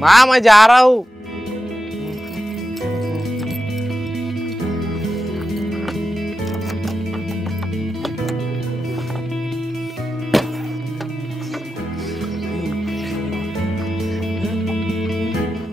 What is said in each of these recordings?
माँ मैं जा रहा हूँ।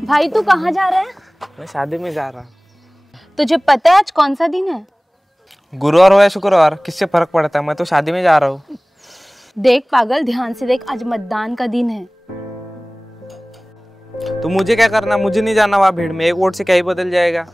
भाई तू कहाँ जा रहा है? मैं शादी में जा रहा हूँ। तुझे पता है आज कौन सा दिन है? गुरुवार हो या शुक्रवार, किससे फर्क पड़ता है, मैं तो शादी में जा रहा हूँ। देख पागल, ध्यान से देख, आज मतदान का दिन है। तो मुझे क्या करना, मुझे नहीं जाना वहाँ भीड़ में, एक वोट से क्या ही बदल जाएगा।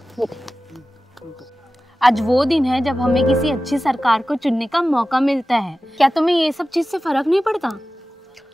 आज वो दिन है जब हमें किसी अच्छी सरकार को चुनने का मौका मिलता है। क्या तुम्हें ये सब चीज से फर्क नहीं पड़ता?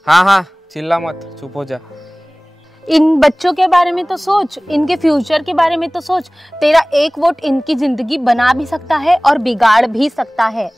हाँ हाँ, चिल्ला मत, चुप हो जा। इन बच्चों के बारे में तो सोच, इनके फ्यूचर के बारे में तो सोच। तेरा एक वोट इनकी जिंदगी बना भी सकता है और बिगाड़ भी सकता है।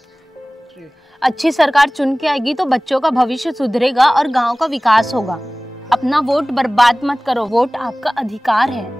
अच्छी सरकार चुन के आएगी तो बच्चों का भविष्य सुधरेगा और गांव का विकास होगा। अपना वोट बर्बाद मत करो, वोट आपका अधिकार है।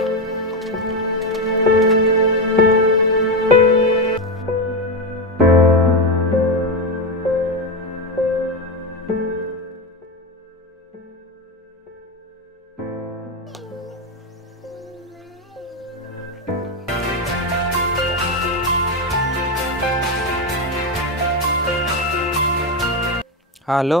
हेलो,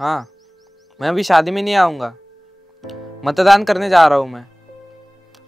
हाँ मैं अभी शादी में नहीं आऊँगा, मतदान करने जा रहा हूँ मैं।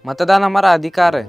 मतदान हमारा अधिकार है,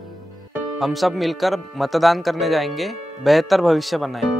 हम सब मिलकर मतदान करने जाएंगे, बेहतर भविष्य बनाएंगे।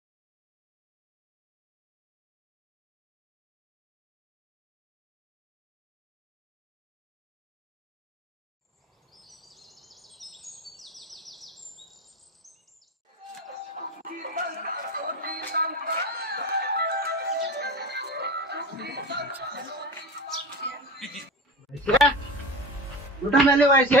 कुठं मेले व्हायचे?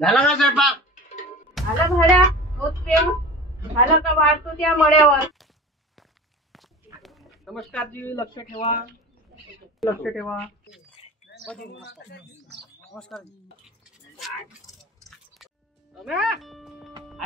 झाला का स्वयंपाक? आला भाड्या होत पेव झालं का वाढतो त्या मळ्यावर. नमस्कार जी, लक्ष ठेवा, लक्ष ठेवा. नमस्कार.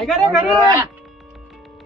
ऐका रे घरी.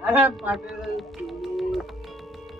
अरे पाटील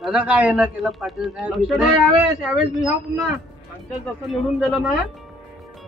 कसं काय येणं केलं पाटील साहेब? लक्ष ठेवा, यावेळेस मी हा पुन्हा आमच्या जसं निवडून गेलं ना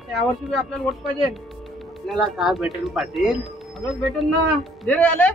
यावर्षी बी आपल्याला वोट पाहिजे. आपल्याला काय भेटेल पाटील? सगळंच भेटेल ना. दे रे आले.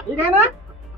ठीक आहे ना,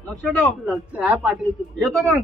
लक्ष ठेव. लक्ष आहे पाटील. येतो मग.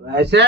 वैसे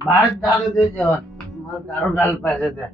भात झालं ते जेवण मला दारू घाल पाहिजे ते.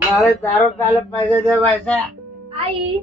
मला दारू घाल पाहिजे ते. वैसे आई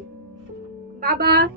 बाबा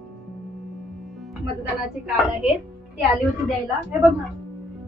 मतदानाचे कार्ड आहेत ते आले होते द्यायला. हे बघ ना,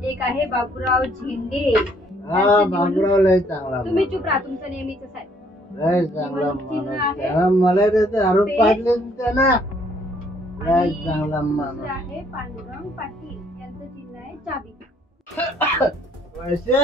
एक आहे बाबूराव झेंडे. बाबूराव लय चांगला. तुम्ही चुप राहा, तुमचं नेहमीच आहे. लय चांगला माणूस. मला ते दारू पाजले त्याला. लय चांगला माणूस आहे. पांडुरंग पाटील यांचं चिन्ह आहे चाबी. वैसे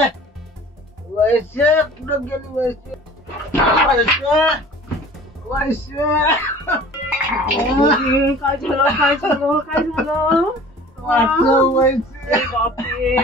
वैसे कुठं गेली? वैसे वैसे काय झालं काय झालं काय झालं? वैसे बापरे,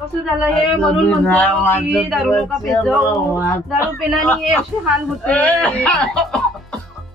कसं झालं हे? म्हणून म्हणतो की दारू नका पेत जाऊ. दारू पेल्याने असे हाल होते.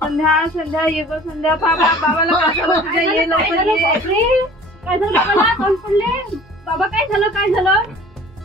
संध्या संध्या ये ग संध्या. बाबाला काय झालं तुझ्या? ये लवकर ये. काय झालं बाबाला? कोण पडले? बाबा काय झालं काय झालं?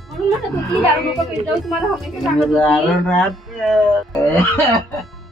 म्हणून म्हणत होती दारू नका पेत जाऊ. तुम्हाला हमेशा सांगत होती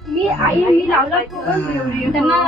मी. आई मी लावला त्यांना.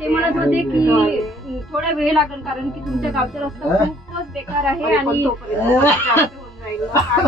ते म्हणत होते की थोडा वेळ लागेल कारण की तुमच्या गावचा रस्ता खूपच बेकार आहे. आणि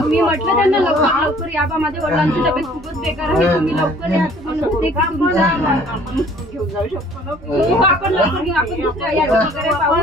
मी म्हटलं त्यांना लवकर लवकर या बा, माझ्या वडिलांची तब्येत खूपच बेकार आहे, तुम्ही लवकर या. असं म्हणत होते की घेऊन जाऊ शकतो ना आपण. लवकर घेऊ आपण. दुसऱ्या यादी वगैरे पाहून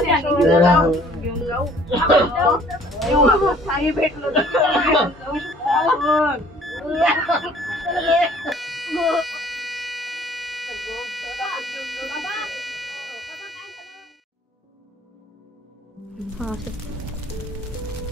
घेऊन जाऊ. भेटलो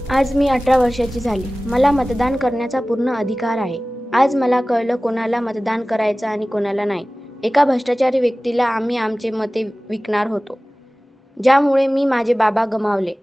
आज मी 18 वर्षाची झाली. मला मतदान करण्याचा पूर्ण अधिकार आहे. आज मला कळलं कोणाला मतदान करायचं आणि कोणाला नाही. एका भ्रष्टाचारी व्यक्तीला आम्ही आमचे मते विकणार होतो, ज्यामुळे मी माझे बाबा गमावले.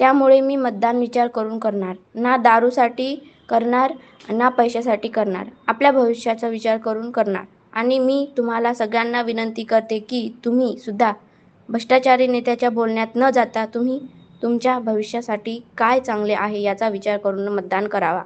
त्यामुळे मी मतदान विचार करून करणार, ना दारूसाठी करणार ना पैशासाठी करणार. आपल्या भविष्याचा विचार करून करणार. आणि मी तुम्हाला सगळ्यांना विनंती करते की तुम्ही सुद्धा भ्रष्टाचारी नेत्याच्या बोलण्यात न जाता तुम्ही तुमच्या भविष्यासाठी काय चांगले आहे याचा विचार करून मतदान करावा.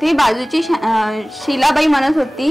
ती बाजूची शीलाबाई म्हणत होती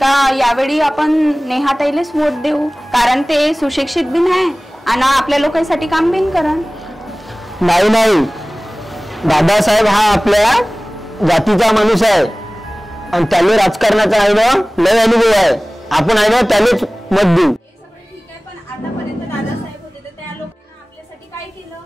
का यावेळी आपण नेहाताईलाच वोट देऊ, कारण ते सुशिक्षित बिन आहे आणि आपल्या लोकांसाठी काम बिन करण. नाही नाही, दादासाहेब हा आपल्या जातीचा माणूस आहे आणि त्याने राजकारणाचा आहे ना लय अनुभव आहे. आपण आहे ना त्यानेच मत देऊ. ठीक आहे, पण आतापर्यंत दादासाहेब होते तर त्या लोकांना आपल्यासाठी काय केलं?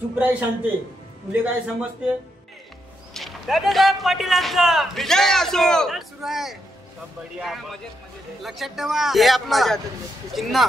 चुप राही शांते, तुले काय समजते? दादासाहेब पाटीलांचा विजय असो. सुरू आहे सब बढिया, मजेत. लक्षात ठेवा हे आपला चिन्ह.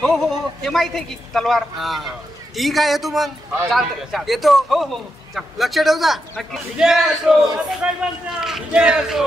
हो हो हो, हे माहित आहे की तलवार. ठीक आहे, येतो मग. येतो. हो हो, लक्ष ठेवजा. विजय असो, दादासाहेबांचा विजय असो.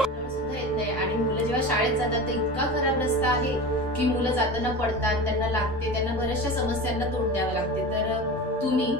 येत नाही आणि मुलं जेव्हा शाळेत जातात तर इतका खराब रस्ता आहे की मुलं जाताना पडतात, त्यांना लागते, त्यांना बऱ्याचशा समस्यांना तोंड द्यावं लागते. तर तुम्ही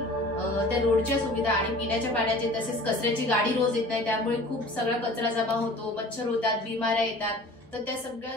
त्या रोडच्या सुविधा आणि पिण्याच्या पाण्याचे तसेच कचऱ्याची गाडी रोज येत नाही, त्यामुळे खूप सगळा कचरा जमा होतो, मच्छर होतात, बिमाऱ्या येतात. तर त्या सगळ्या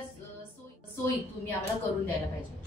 सोयी तुम्ही आम्हाला करून द्यायला पाहिजे.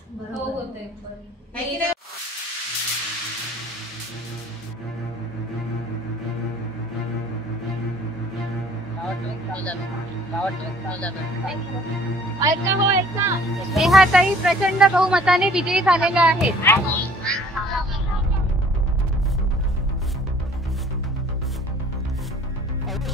ऐका हो ऐका, नेहाताई प्रचंड बहुमताने विजयी झालेल्या आहेत.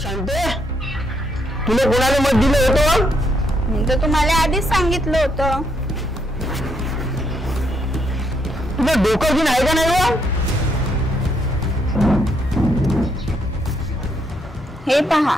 शांते, तुला कोणाला मत दिलं होतं? मी तर तुम्हाला आधीच सांगितलं होतं. तुला डोकं घेऊन आहे का नाही? हे पहा,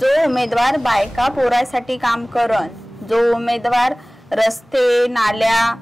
जो उमेदवार बायका पोरासाठी काम करन, जो उमेदवार रस्ते नाल्या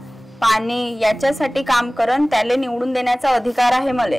पाणी याच्यासाठी काम करन, त्याला निवडून देण्याचा अधिकार आहे मला.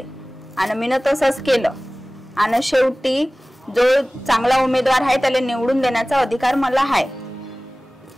आणि मी तसंच केलं. आणि शेवटी जो चांगला उमेदवार आहे त्याला निवडून देण्याचा अधिकार मला आहे.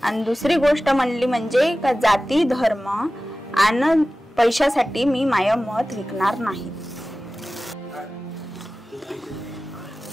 आणि दुसरी गोष्ट म्हणली म्हणजे का जाती धर्म आणि पैशासाठी मी माय मत विकणार नाही.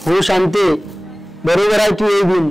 हो शांते, बरोबर आहे तू. येऊन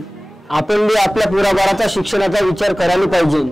आपण बी आपल्या पोराबाराचा शिक्षणाचा विचार करायला पाहिजे.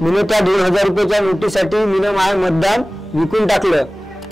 मी त्या 2000 रुपयाच्या नोटीसाठी मी माझं मतदान विकून टाकलं,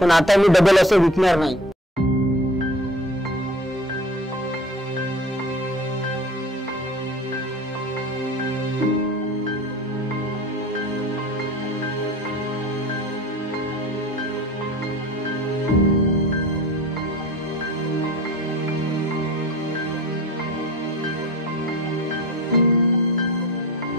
पण आता मी डबल असं विकणार नाही.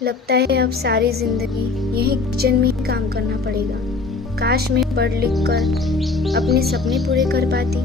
लगता है अब सारी जिंदगी यही किचन में ही काम करना पड़ेगा. काश मैं पढ़ लिख कर अपने सपने पूरे कर पाती.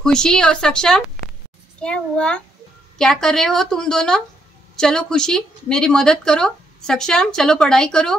खुशी और सक्षम क्या हुआ? क्या कर रहे हो तुम दोनों? चलो खुशी, मेरी मदद करो। सक्षम, चलो पढ़ाई करो।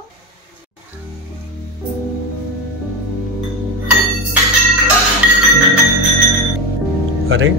अरे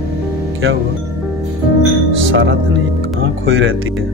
क्या हुआ? सारा दिन ये कहाँ खोई रहती है?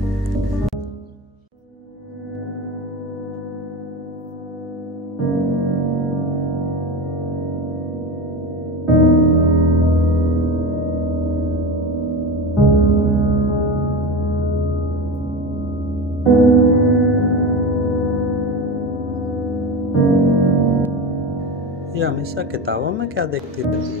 ये हमेशा किताबों में क्या देखती रहती है?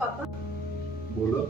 पापा, बोलो।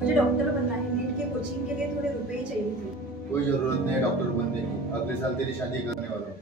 मुझे डॉक्टर बनना है। नीट के कोचिंग के लिए थोड़े रुपए ही चाहिए थे। कोई जरूरत नहीं है डॉक्टर बनने की, अगले साल तेरी शादी करने वाला हूँ।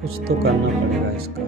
कुछ तो करना पड़ेगा इसका।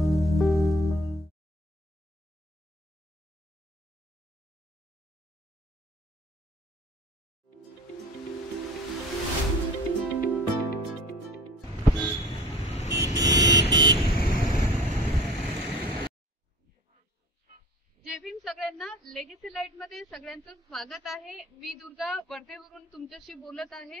जय भीम सगळ्यांना. लेगेसी लाईट मध्ये सगळ्यांचं स्वागत आहे. मी दुर्गा वर्धेवरून तुमच्याशी बोलत आहे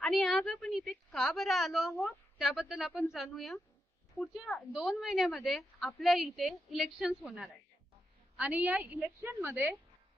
आणि आज आपण इथे का बरं आलो आहोत त्याबद्दल आपण जाणूया. पुढच्या 2 महिन्यामध्ये आपल्या इथे इलेक्शन्स होणार आहे आणि या इलेक्शन मध्ये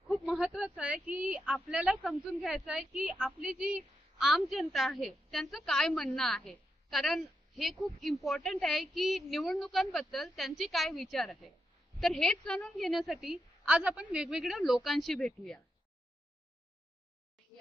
खूप महत्त्वाचं आहे की आपल्याला समजून घ्यायचं आहे की आपली जी आम जनता आहे त्यांचं काय म्हणणं आहे, कारण हे खूप इम्पॉर्टंट आहे की निवडणुकांबद्दल त्यांचे काय विचार आहे. तर हेच जाणून घेण्यासाठी आज आपण वेगवेगळ्या लोकांशी भेटूया.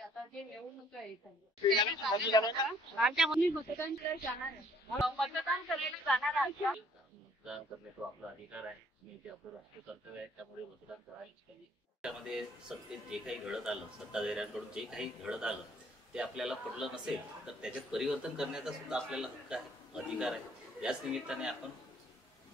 आता जे निवडणुका येत मतदान करायला जाणार आहे. मतदान करणे तो आपला अधिकार आहे. मी ते आपलं राष्ट्रीय कर्तव्य आहे, त्यामुळे मतदान करायलाच पाहिजे. त्यामध्ये सत्तेत जे काही घडत आलं, सत्ताधाऱ्यांकडून जे काही घडत आलं ते आपल्याला पडलं नसेल तर त्याच्यात परिवर्तन करण्याचा सुद्धा आपल्याला हक्क आहे, अधिकार आहे. याच निमित्ताने आपण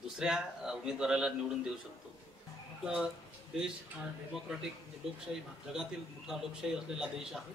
दुसऱ्या उमेदवाराला निवडून देऊ शकतो. आपला देश हा डेमोक्रॅटिक लोकशाही जगातील मोठा लोकशाही असलेला देश आहे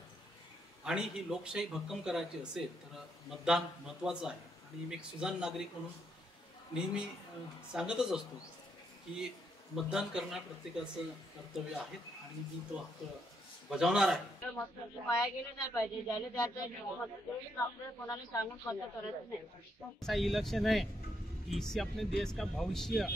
आणि ही लोकशाही भक्कम करायची असेल तर मतदान महत्त्वाचं आहे. आणि मी एक सुजाण नागरिक म्हणून नेहमी सांगतच असतो की मतदान करणं प्रत्येकाचं कर्तव्य आहे आणि मी तो हक्क बजावणार आहे. वाया गेले नाही पाहिजे, ज्याला त्याचं कोणाला सांगून मतदान करायचं नाही. ऐसा इलेक्शन है कि इससे अपने देश का भविष्य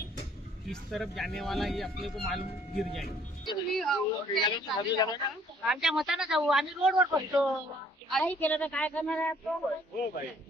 किस तरफ जाने वाला ये अपने को मालूम गिर जाएगा. आमच्या मतानं जाऊ, आम्ही रोडवर बसतो. काही केलं तर काय करणार आहे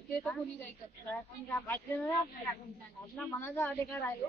ते तर कोणी काही आपला मनाचा अधिकार आहे.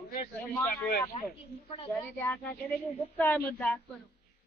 गुप्त आहे मतदान करू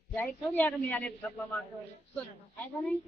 जाहीर थोडी मिळाले काय का नाही.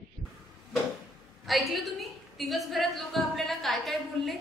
ऐकलं तुम्ही? दिवसभरात लोक आपल्याला काय काय बोलले.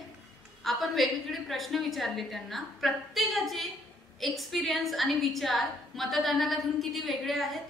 आपण वेगवेगळे प्रश्न विचारले त्यांना. प्रत्येकाचे एक्सपिरियन्स आणि विचार मतदानाला घेऊन किती वेगळे आहेत.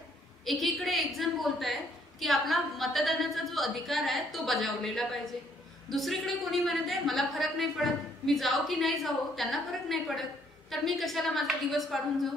एकीकडे एक जण बोलताय की आपला मतदानाचा जो अधिकार आहे तो बजावलेला पाहिजे. दुसरीकडे कोणी म्हणत आहे मला फरक नाही पडत, मी जाऊ की नाही जाऊ त्यांना फरक नाही पडत, तर मी कशाला माझा दिवस काढून जाऊ.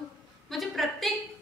म्हणजे प्रत्येक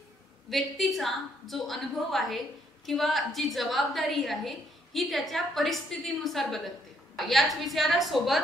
व्यक्तीचा जो अनुभव आहे किंवा जी जबाबदारी आहे ही त्याच्या परिस्थितीनुसार बदलते. याच विचारासोबत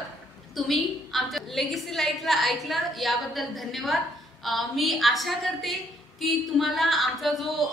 तुम्ही आमच्या लेगेसी लाईटला ऐकलं याबद्दल धन्यवाद। मी आशा करते की तुम्हाला आमचा जो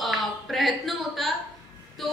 प्रयत्न होता तो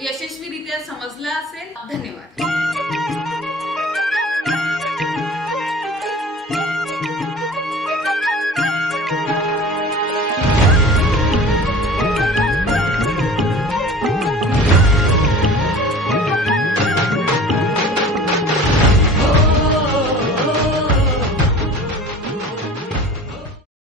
यशस्वीरित्या समजला असेल। धन्यवाद।